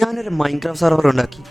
ഞാനൊരു Minecraft server ഉണ്ടാക്കി.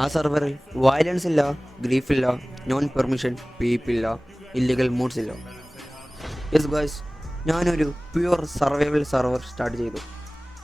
ആ സെർവറിൽ വയലൻസ് ഇല്ല, ഗ്രീഫ് ഇല്ല, നോൺ പെർമിഷൻ പീപ്പ് ഇല്ല, ഇല്ലീഗൽ മൂഡ്സ് ഇല്ല. യെസ് ഗൈസ്, ഞാനൊരു പ്യുവർ സർവൈവൽ സെർവർ സ്റ്റാർട്ട് ചെയ്തു.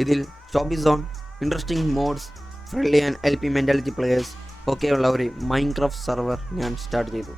ഇതിൽ Shopee zone, interesting modes, friendly and L P mentality players ഒക്കെയുള്ള ഒരു മൈൻക്രാഫ്റ്റ് സെർവർ ഞാൻ സ്റ്റാർട്ട് ചെയ്തു.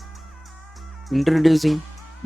Introducing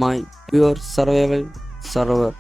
my pure survival server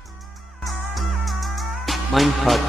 mind heart.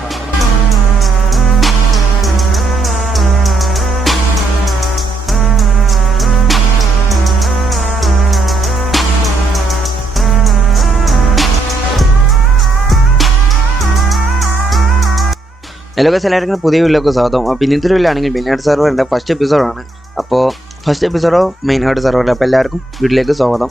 Hello guys, എല്ലാവർക്കും പുതിയ വീഡിയോക്ക് സ്വാഗതം. അപ്പോൾ ഇന്നത്തെ വീഡിയോയിലാണെങ്കിൽ മെയിൻ ഹാർട്ട് സെർവറിൻ്റെ ഫസ്റ്റ് എപ്പിസോഡാണ്. അപ്പോൾ first episode of main heart സെർവറിൽ. അപ്പോൾ എല്ലാവർക്കും വീഡിയോയിലേക്ക് സ്വാഗതം.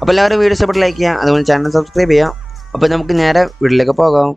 അപ്പോൾ എല്ലാവരും വീഡിയോ ഇഷ്ടപ്പെട്ട് ലൈക്ക് ചെയ്യുക, അതുപോലെ ചാനൽ സബ്സ്ക്രൈബ് ചെയ്യുക. അപ്പോൾ നമുക്ക് നേരെ വീഡിയോയിലേക്ക് പോകാം.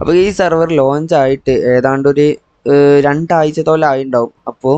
അപ്പോൾ ഈ സെർവർ ലോഞ്ച് ആയിട്ട് ഏതാണ്ട് ഒരു 2 ആഴ്ചത്തോളം ആയിട്ടുണ്ടാവും. അപ്പോൾ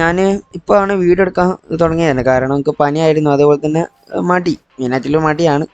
ഞാൻ ഇപ്പോൾ ആണ് വീഡിയോ എടുക്കാൻ തുടങ്ങിയത്. കാരണം നമുക്ക് പനിയായിരുന്നു, അതേപോലെ തന്നെ മടി, മെയിനായിട്ടുള്ള മടിയാണ്.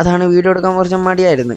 അതാണ് വീഡിയോ എടുക്കാൻ കുറച്ച് മടിയായിരുന്നു.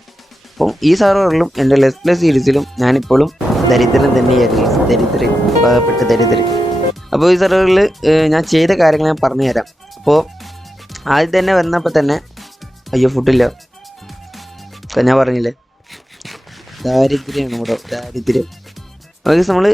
അപ്പം ഈ സെർവറിലും എൻ്റെ ലെസ് പ്ലേ സീരീസിലും ഞാനിപ്പോഴും ദരിദ്രൻ തന്നെയായിരുന്നു. ദരിദ്രൻ, പാവപ്പെട്ട ദരിദ്രൻ. അപ്പോൾ ഈ സെർവറിൽ ഞാൻ ചെയ്ത കാര്യങ്ങൾ ഞാൻ പറഞ്ഞു തരാം. അപ്പോൾ ആദ്യം തന്നെ വന്നപ്പോൾ തന്നെ അയ്യോ ഫുഡില്ല, ഞാൻ പറഞ്ഞില്ലേ ദാരിദ്ര്യമാണ് നമ്മുടെ ദാരിദ്ര്യം. ഓക്കെ, നമ്മൾ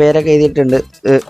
പേരൊക്കെ എഴുതിയിട്ടുണ്ട്.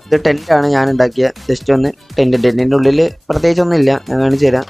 ഇത് ടെൻറ്റാണ് ഞാൻ ഉണ്ടാക്കിയ. ജസ്റ്റ് ഒന്ന് ടെൻറ്റിൻ്റെ ഉള്ളിൽ പ്രത്യേകിച്ചൊന്നും ഇല്ല, ഞാൻ കാണിച്ചു തരാം.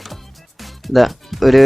ഇതാ ഒരു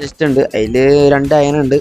ജസ്റ്റ് ഉണ്ട്, അതിൽ 2 അയനുണ്ട്.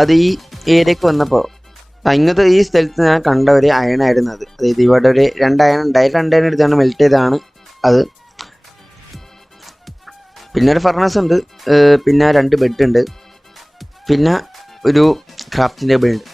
അത് ഈ ഏരിയക്ക് വന്നപ്പോൾ ഇങ്ങനത്തെ ഈ സ്ഥലത്ത് ഞാൻ കണ്ട ഒരു അയണായിരുന്നു അത്. അതായത് ഇവിടെ ഒരു 2 അയൺ ഉണ്ടായി, 2 അയൺ എടുത്താണ് മെൽറ്റ് ചെയ്തതാണ് അത്. പിന്നെ ഒരു ഫർണസ് ഉണ്ട്, പിന്നെ 2 ബെഡ് ഉണ്ട്, പിന്നെ ഒരു ക്രാഫ്റ്റിംഗ് ടേബിൾ ഉണ്ട്.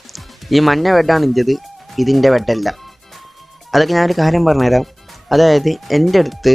ഈ മഞ്ഞ ബെഡാണ് ഇൻ്റെത്, ഇതിൻ്റെ ബെഡല്ല. അതൊക്കെ ഞാനൊരു കാര്യം പറഞ്ഞുതരാം. അതായത് എൻ്റെ അടുത്ത്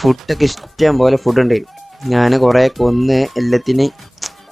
ഫുഡൊക്കെ ഇഷ്ടം പോലെ ഫുഡ് ഉണ്ടായിരുന്നു. ഞാൻ കുറേ കൊന്ന് എല്ലാത്തിനെയും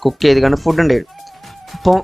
കുക്ക് ചെയ്ത് കണ്ട് ഫുഡ് ഉണ്ടായിരുന്നു. അപ്പോൾ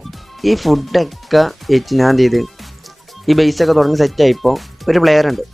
ഈ ഫുഡൊക്കെ വെച്ച് ഞാൻ എന്ത് ചെയ്ത് ഈ ബേസൊക്കെ തുടങ്ങി സെറ്റായിപ്പോൾ ഒരു പ്ലെയർ ഉണ്ട്.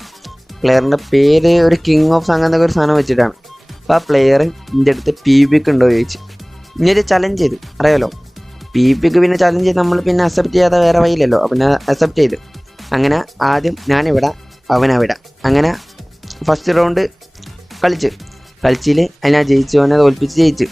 പ്ലെയറിൻ്റെ പേര് ഒരു കിങ് ഓഫ് അങ്ങനത്തെ ഒരു സാധനം വെച്ചിട്ടാണ്. അപ്പോൾ ആ പ്ലെയർ എൻ്റെ അടുത്ത് PvP ഉണ്ടോ ചോദിച്ചു. ഇനിയൊരു ചലഞ്ച് ചെയ്ത് അറിയാലോ, PvP പിന്നെ ചലഞ്ച് ചെയ്ത് നമ്മൾ പിന്നെ അക്സെപ്റ്റ് ചെയ്യാതെ വേറെ വഴിയില്ലല്ലോ. അപ്പം ഞാൻ അക്സെപ്റ്റ് ചെയ്ത്. അങ്ങനെ ആദ്യം ഞാനിവിടെ, അവനവിടെ. അങ്ങനെ ഫസ്റ്റ് റൗണ്ട് കളിച്ചിൽ ഞാൻ ജയിച്ചു, അവനെ തോൽപ്പിച്ച് ജയിച്ചു.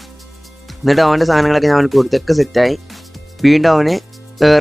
എന്നിട്ട് അവൻ്റെ സാധനങ്ങളൊക്കെ ഞാൻ അവന് കൊടുത്തൊക്കെ സെറ്റായി. വീണ്ടും അവന്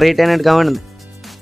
റീടേൺ എടുക്കാൻ വേണ്ടുന്നത്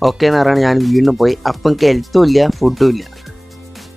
ഓക്കെ എന്ന് പറഞ്ഞാൽ ഞാൻ വീണ്ടും പോയി. അപ്പം എനിക്ക് ഹെൽത്തും ഇല്ല, ഫുഡും ഇല്ല.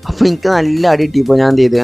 അപ്പം എനിക്ക് നല്ല അടി കിട്ടിയപ്പോൾ ഞാൻ എന്ത് ചെയ്ത്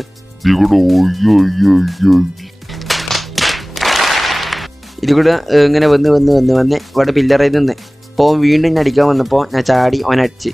ഇതികൂടെ ഇങ്ങനെ വന്ന് ഇവിടെ പില്ലറിൽ നിന്ന് അപ്പോൾ വീണ്ടും ഞാൻ അടിക്കാൻ വന്നപ്പോൾ ഞാൻ ചാടി അവനടിച്ച്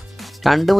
2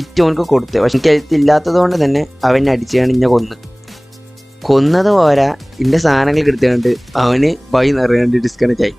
ഇറ്റ് അവനക്ക് കൊടുത്ത്. പക്ഷെ എനിക്ക് ഹെൽത്ത് ഇല്ലാത്തത് കൊണ്ട് തന്നെ അവനെ അടിച്ചാണ് ഇന്നെ കൊന്നത് പോരാ, എൻ്റെ സാധനങ്ങൾ എടുത്തുകൊണ്ട് അവന് ബൈ നിറയാണ്ട് ഡിസ്കണക്റ്റ് ആയി.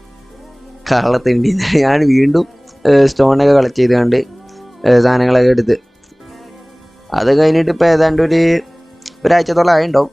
കള്ളത്തിണ്ടി ഞാൻ വീണ്ടും സ്റ്റോണൊക്കെ കളക്ട് ചെയ്തുകൊണ്ട് സാധനങ്ങളൊക്കെ എടുത്ത് അത് കഴിഞ്ഞിട്ട് ഇപ്പോൾ ഏതാണ്ട് ഒരാഴ്ചത്തോളം ആയിട്ടുണ്ടാവും.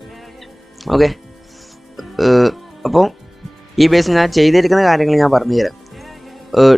ഓക്കെ, അപ്പോൾ ഈ ബേസിൽ ഞാൻ ചെയ്തിരിക്കുന്ന കാര്യങ്ങൾ ഞാൻ പറഞ്ഞു തരാം.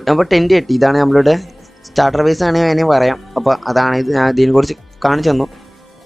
നമ്മൾ ടെൻറ്റ് കെട്ടി, ഇതാണ് നമ്മളുടെ സ്റ്റാർട്ടർ ബേസ് ആണെങ്കിൽ വേണമെങ്കിൽ പറയാം. അപ്പോൾ അതാണ് ഇത്, ഞാൻ ഇതിനെ കുറിച്ച് കാണിച്ചു തന്നു.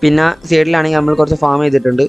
പിന്നെ സൈഡിലാണെങ്കിൽ നമ്മൾ കുറച്ച് ഫാം ചെയ്തിട്ടുണ്ട്.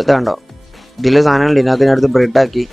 ഇതാണ്ടോ, ഇതിൽ സാധനങ്ങളുണ്ട്, ഇതിനകത്തിനടുത്ത് ബ്രെഡാക്കി.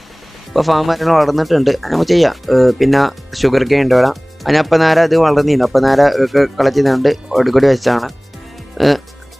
ഇപ്പോൾ ഫാം കാര്യങ്ങൾ വളർന്നിട്ടുണ്ട്, നമുക്ക് ചെയ്യാം. പിന്നെ ഷുഗർ കെയിൻ ഉണ്ട് ഇവിടെ, അതിനപ്പം നേരം അത് വളർന്നിരുന്നു. അപ്പം നേരം കളക്ട് ചെയ്തുകൊണ്ട് ഒടുകൂടി വെച്ചാണ്.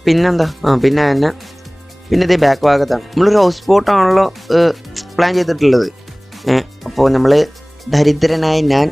പിന്നെന്താ, പിന്നെ ഇത് ബാക്ക് ഭാഗത്താണ് നമ്മളൊരു ഹൗസ് ബോട്ടാണല്ലോ പ്ലാൻ ചെയ്തിട്ടുള്ളത്. അപ്പോൾ നമ്മൾ ദരിദ്രനായി ഞാൻ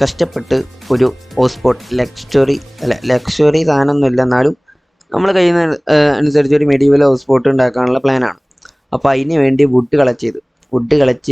കഷ്ടപ്പെട്ട് ഒരു ഹൗസ് ബോട്ട് ലക്ഷറി സാധനമൊന്നുമില്ല, എന്നാലും നമ്മൾ കഴിയുന്ന അനുസരിച്ച് ഒരു മെഡീവൽ ഹൗസ് ബോട്ട് ഉണ്ടാക്കാനുള്ള പ്ലാനാണ്. അപ്പോൾ അതിന് വേണ്ടി വുഡ് കളക്ട്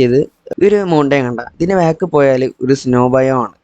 ചെയ്ത് ഒരു മൗണ്ടൈൻ കണ്ട ഇതിന് ബാക്ക് പോയാൽ ഒരു സ്നോ ബയോമാണ്.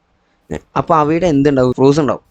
അപ്പോൾ അവിടെ എന്തുണ്ടാവും, സ്പ്രൂസ് ഉണ്ടാവും.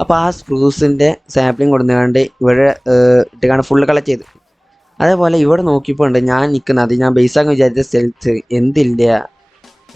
അപ്പോൾ ആ സ്പ്രൂസിൻ്റെ സാപ്ലിങ് കൊടുത്തുകൊണ്ട് ഇവിടെ ഇട്ടുകാണ് ഫുള്ള് കളക്ട് ചെയ്ത്. അതേപോലെ ഇവിടെ നോക്കിയപ്പോൾ ഉണ്ട് ഞാൻ നിൽക്കുന്നത്, ഞാൻ ബേസാക്കാൻ വിചാരിച്ച സ്ഥലത്ത് എന്തില്ല,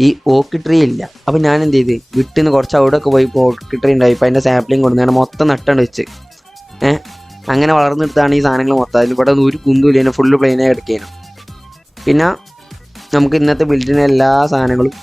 ഈ ഓക്ക് ട്രീ ഇല്ല. അപ്പോൾ ഞാൻ എന്ത് ചെയ്ത് വിട്ടിന്ന് കുറച്ച് അവിടെയൊക്കെ പോയി ഇപ്പോൾ ഓക്ക് ട്രീ ഉണ്ടായി. ഇപ്പോൾ അതിൻ്റെ സാപ്ലിങ് കൊടുത്താണ് മൊത്തം നട്ടണ്ട് വെച്ച് അങ്ങനെ വളർന്നെടുത്താണ് ഈ സാധനങ്ങൾ മൊത്തം. അതിൽ ഇവിടെ ഒരു കുന്തുമില്ല, അതിനെ ഫുള്ള് പ്ലെയിനായി എടുക്കുകയാണ്. പിന്നെ നമുക്ക് ഇന്നത്തെ ബിൽഡിന് എല്ലാ സാധനങ്ങളും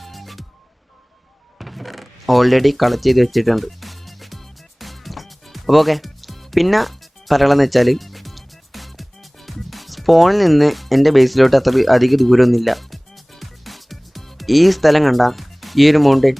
ഓൾറെഡി കളക്ട് ചെയ്ത് വെച്ചിട്ടുണ്ട്. അപ്പോൾ ഓക്കെ. പിന്നെ പറയാനുള്ളതെന്ന് വെച്ചാൽ സ്പോണിൽ നിന്ന് എൻ്റെ ബേസിലോട്ട് അത്ര അധികം ദൂരമൊന്നുമില്ല. ഈ സ്ഥലം കണ്ട ഈ ഒരു മൗണ്ടൻ,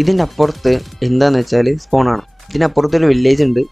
ഇതിൻ്റെ അപ്പുറത്ത് എന്താണെന്ന് വെച്ചാൽ സ്പോണാണ്. ഇതിനപ്പുറത്തൊരു വില്ലേജ് ഉണ്ട്.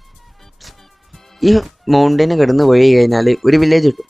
ഈ മൗണ്ടന് കിടന്ന് പോയി കഴിഞ്ഞാൽ ഒരു വില്ലേജ് കിട്ടും.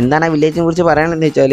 എന്താണ് ആ വില്ലേജിനെ കുറിച്ച് പറയാനെന്ന് വെച്ചാൽ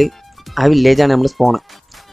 ആ വില്ലേജാണ് നമ്മൾ സ്പോണ്.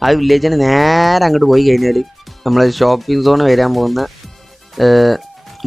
ആ വില്ലേജിന് നേരെ അങ്ങോട്ട് പോയി കഴിഞ്ഞാൽ നമ്മൾ ഷോപ്പിംഗ് സോൺ വരാൻ പോകുന്ന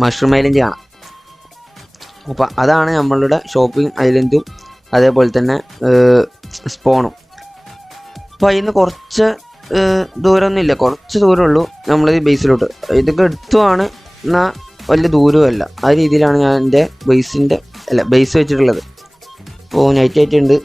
മഷ്റൂം ഐലൻഡ് കാണാം. അപ്പോൾ അതാണ് നമ്മളുടെ ഷോപ്പിംഗ് ഐലൻഡും അതേപോലെ തന്നെ സ്പോണും. അപ്പോൾ അതിന് കുറച്ച് ദൂരമൊന്നുമില്ല, കുറച്ച് ദൂരമുള്ളൂ നമ്മൾ ബേസിലോട്ട്. ഇതൊക്കെ എടുത്തുമാണ്, എന്നാൽ വലിയ ദൂരമല്ല. ആ രീതിയിലാണ് ഞാൻ എൻ്റെ ബേസ് വെച്ചിട്ടുള്ളത്. അപ്പോൾ നൈറ്റ് ആയിട്ടുണ്ട്.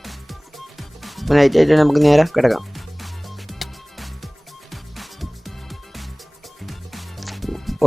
അപ്പോൾ നൈറ്റ് ആയിട്ട് നമുക്ക് നേരെ കിടക്കാം.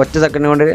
ഒറ്റ സെക്കൻഡ് കൊണ്ട്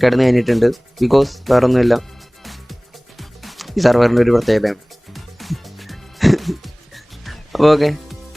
കിടന്ന് കഴിഞ്ഞിട്ടുണ്ട്. ബിക്കോസ് വേറൊന്നുമില്ല, ഈ സർവറിൻ്റെ ഒരു പ്രത്യേകതയാണ്. അപ്പോൾ ഓക്കെ.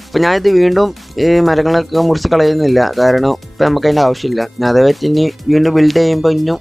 അപ്പോൾ ഞാനിത് വീണ്ടും ഈ മരങ്ങളൊക്കെ മുറിച്ച് കളയുന്നില്ല, കാരണം ഇപ്പം നമുക്ക് അതിൻ്റെ ആവശ്യമില്ല. ഞാൻ അതേ ഇനി വീണ്ടും ബിൽഡ് ചെയ്യുമ്പോൾ ഇന്നും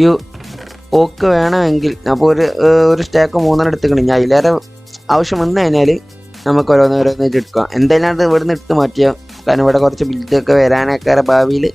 ഈ ഓക്ക് വേണമെങ്കിൽ അപ്പോൾ ഒരു സ്റ്റേക്ക് 3 എടുത്തുക്കണം. ഞാൻ അതിലേറെ ആവശ്യം വന്നു കഴിഞ്ഞാൽ നമുക്ക് ഓരോന്നോരോന്നായിട്ട് എടുക്കാം. എന്തായാലും അത് ഇവിടെ നിന്ന് എടുത്ത് മാറ്റിയാൽ, കാരണം ഇവിടെ കുറച്ച് ബിൽഡൊക്കെ വരാനൊക്കെ ഭാവിയിൽ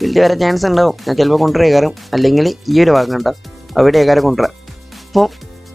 ബിൽഡ് വരാൻ ചാൻസ് ഉണ്ടാവും. ഞാൻ ചിലപ്പോൾ കൊണ്ടുവരാം, അല്ലെങ്കിൽ ഈ ഒരു ഭാഗം ഉണ്ടാവും അവിടെ ഏകാരം കൊണ്ടുവരാം. അപ്പോൾ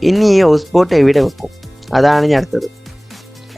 ഇനി ഈ ഹൗസ് ബോട്ട് എവിടെ വെക്കും, അതാണ് ഞാൻ അടുത്തത്.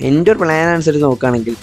എൻ്റെ ഒരു പ്ലാൻ അനുസരിച്ച് നോക്കുകയാണെങ്കിൽ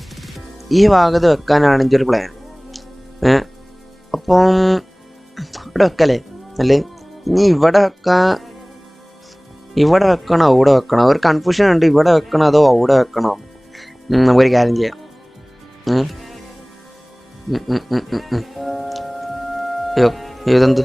ഈ ഭാഗത്ത് വെക്കാനാണ് എൻ്റെ ഒരു പ്ലാൻ. അപ്പം ഇവിടെ വെക്കല്ലേ അല്ലേ? ഇനി ഇവിടെ വെക്കണോ അവിടെ വെക്കണോ, ഒരു കൺഫ്യൂഷൻ ഉണ്ട്. ഇവിടെ വെക്കണോ അതോ അവിടെ വെക്കണോ? നമുക്കൊരു കാര്യം ചെയ്യാം. അയ്യോ ഇതെന്ത്?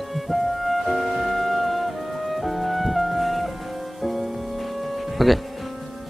ഓക്കെ.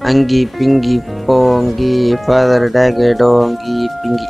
അങ്കി പിങ്കി പോങ്കി ഫാദർ ഡാഗ് ഡോങ്കി പിങ്കി.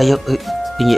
അയ്യോ പിങ്കി.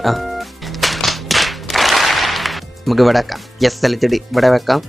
നമുക്ക് ഇവിടെ വെക്കാം. യെസ്, സെലക്ട് ഇവിടെ വെക്കാം.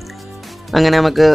അങ്ങനെ നമുക്ക്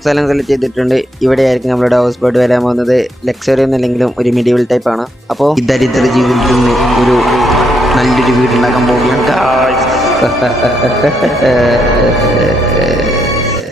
സ്ഥലം സെലക്ട് ചെയ്തിട്ടുണ്ട്. ഇവിടെ ആയിരിക്കും നമ്മളുടെ ഹൗസ് ബോട്ട് വരാൻ പോകുന്നത്. ലക്സറി ഒന്നല്ലെങ്കിലും ഒരു മിഡിവൽ ടൈപ്പാണ്. അപ്പോൾ ഈ ദരിദ്ര ജീവിതത്തിൽ നിന്ന് ഒരു നല്ലൊരു വീടുണ്ടാക്കാൻ പോവുകയാണ്.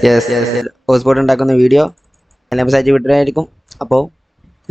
യെസ്, ഹൗസ് ബോട്ട് ഉണ്ടാക്കുന്ന വീഡിയോ എല്ലാം സജ്ജ വിട്ടതായിരിക്കും. അപ്പോൾ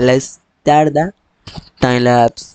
let's start the time lapse.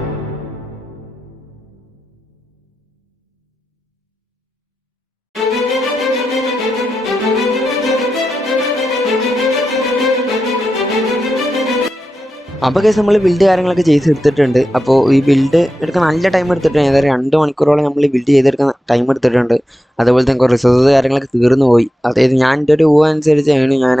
അപ്പോൾ കേസ് നമ്മൾ ബിൽഡ് കാര്യങ്ങളൊക്കെ ചെയ്തെടുത്തിട്ടുണ്ട്. അപ്പോൾ ഈ ബിൽഡ് എടുക്കാൻ നല്ല ടൈം എടുത്തിട്ടുണ്ട്. ഏതായാലും 2 മണിക്കൂറോളം നമ്മൾ ബിൽഡ് ചെയ്തെടുക്കാൻ ടൈം എടുത്തിട്ടുണ്ട്. അതുപോലെ തന്നെ റിസോഴ്സ് കാര്യങ്ങളൊക്കെ തീർന്നു പോയി. അതായത് ഞാൻ എൻ്റെ ഒരു ഊഹ അനുസരിച്ചാണ് ഞാൻ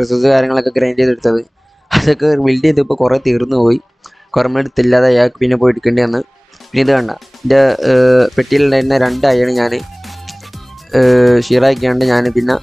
റിസോഴ്സ് കാര്യങ്ങളൊക്കെ ഗ്രൈൻഡ് ചെയ്തെടുത്തത്. അതൊക്കെ ബിൽഡ് ചെയ്തപ്പോൾ കുറേ തീർന്നു പോയി. കുറേ എടുത്തില്ലാതെ അയാൾക്ക് പിന്നെ പോയി എടുക്കേണ്ടി വന്ന്. പിന്നെ ഇത് കണ്ട എൻ്റെ പെട്ടിയിലുണ്ടായിരുന്ന 2 അയണ് ഞാൻ ഷീറാക്കിയാണ്ട് ഞാൻ പിന്നെ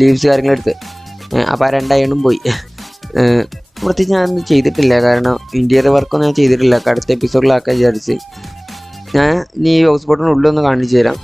ലീവ്സ് കാര്യങ്ങളെടുത്ത് അപ്പോൾ ആ 2 അയണും പോയി. പ്രത്യേകിച്ച് ഞാനൊന്നും ചെയ്തിട്ടില്ല, കാരണം ഇൻറ്റീരിയർ വർക്കൊന്നും ഞാൻ ചെയ്തിട്ടില്ല. അടുത്ത എപ്പിസോഡിലാക്കാൻ വിചാരിച്ച് ഞാൻ ഇനി ഈ ഹൗസ് ബോട്ടിൻ്റെ ഉള്ളൊന്ന് കാണിച്ചു തരാം.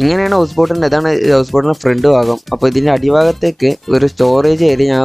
ഇങ്ങനെയാണ് ഹൗസ് ബോട്ടിൻ്റെ, ഇതാണ് ഹൗസ് ബോട്ടിൻ്റെ ഫ്രണ്ട് ഭാഗം. അപ്പോൾ ഇതിൻ്റെ അടിഭാഗത്തേക്ക് ഒരു സ്റ്റോറേജ് ഏരിയ ഞാൻ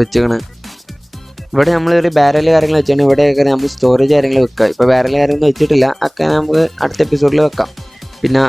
വെച്ചാണ്. ഇവിടെ നമ്മളൊരു ബാരൽ കാര്യങ്ങൾ വെച്ചാണ് ഇവിടെയൊക്കെ നമ്മൾ സ്റ്റോറേജ് കാര്യങ്ങൾ വെക്കുക. ഇപ്പോൾ ബാരൽ കാര്യങ്ങളൊന്നും വെച്ചിട്ടില്ല, ഒക്കെ നമുക്ക് അടുത്ത എപ്പിസോഡിൽ വെക്കാം. പിന്നെ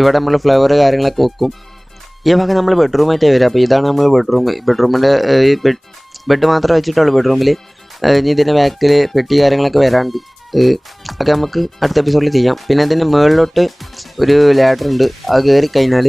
ഇവിടെ നമ്മൾ ഫ്ലവർ കാര്യങ്ങളൊക്കെ വെക്കും. ഈ ഭാഗം നമ്മൾ ബെഡ്റൂമായിട്ടേ വരിക. അപ്പോൾ ഇതാണ് നമ്മൾ ബെഡ്റൂമിൻ്റെ ഈ ബെഡ് മാത്രമേ വെച്ചിട്ടുള്ളൂ ബെഡ്റൂമിൽ. ഇനി ഇതിൻ്റെ ബാക്കിൽ പെട്ടി കാര്യങ്ങളൊക്കെ വരാണ്ട് ഒക്കെ നമുക്ക് അടുത്ത എപ്പിസോഡിൽ ചെയ്യാം. പിന്നെ അതിൻ്റെ മുകളിലോട്ട് ഒരു ലാഡർ ഉണ്ട്. അത് കയറിക്കഴിഞ്ഞാൽ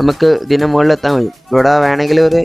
നമുക്ക് ഇതിൻ്റെ മുകളിലെത്താൻ കഴിയും. ഇവിടെ വേണമെങ്കിൽ ഒരു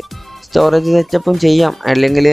സ്റ്റോറേജ് സെറ്റപ്പും ചെയ്യാം, അല്ലെങ്കിൽ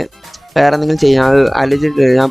വേറെ എന്തെങ്കിലും ചെയ്യാം. അത് ആലോചിച്ചിട്ട് ഞാൻ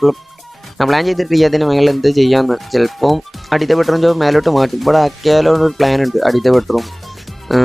പ്ലാൻ ചെയ്തിട്ടില്ല അതിൻ്റെ മേളിൽ എന്ത് ചെയ്യാമെന്ന്. ചിലപ്പം അടിയത്തെ ബെഡ്റൂം ചോദിച്ചാൽ മേലോട്ട് മാറ്റും. ഇവിടെ ആക്കിയാലോ ഒരു പ്ലാൻ ഉണ്ട് അടിയത്തെ ബെഡ്റൂം.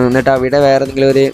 എന്നിട്ട് അവിടെ വേറെ എന്തെങ്കിലും ഒരു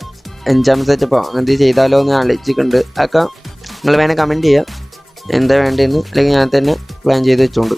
എൻജാമ് സെറ്റപ്പോ അങ്ങനത്തെ ചെയ്താലോ എന്ന് ആലോചിച്ചിട്ടുണ്ട്. അതൊക്കെ നിങ്ങൾ വേണേൽ കമൻറ്റ് ചെയ്യാം എന്താ വേണ്ടതെന്ന്, അല്ലെങ്കിൽ ഞാൻ തന്നെ പ്ലാൻ ചെയ്ത് വെച്ചോണ്ട്.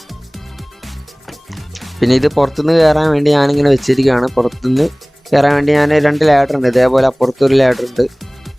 പിന്നെ ഇത് പുറത്തുനിന്ന് കയറാൻ വേണ്ടി ഞാനിങ്ങനെ വെച്ചിരിക്കുകയാണ്. പുറത്തുനിന്ന് കയറാൻ വേണ്ടി ഞാൻ 2 ലാഡർ ഉണ്ട്, ഇതേപോലെ അപ്പുറത്തൊരു ലാഡർ ഉണ്ട്.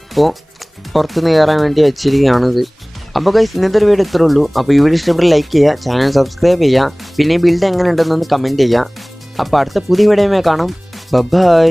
അപ്പോൾ പുറത്തുനിന്ന് കയറാൻ വേണ്ടി വെച്ചിരിക്കുകയാണിത്. അപ്പോൾ ഗൈസ് ഇന്നത്തെ ഒരു വീഡിയോ ഇത്രേ ഉള്ളൂ. അപ്പോൾ ഈ വീഡിയോ ഇഷ്ടപ്പെട്ട് ലൈക്ക് ചെയ്യുക, ചാനൽ സബ്സ്ക്രൈബ് ചെയ്യുക, പിന്നെ ഈ ബിൽഡ് എങ്ങനെ ഉണ്ടെന്നൊന്ന് കമൻറ്റ് ചെയ്യുക. അപ്പോൾ അടുത്ത പുതിയ വീഡിയോയുമായി കാണാം. ബൈ.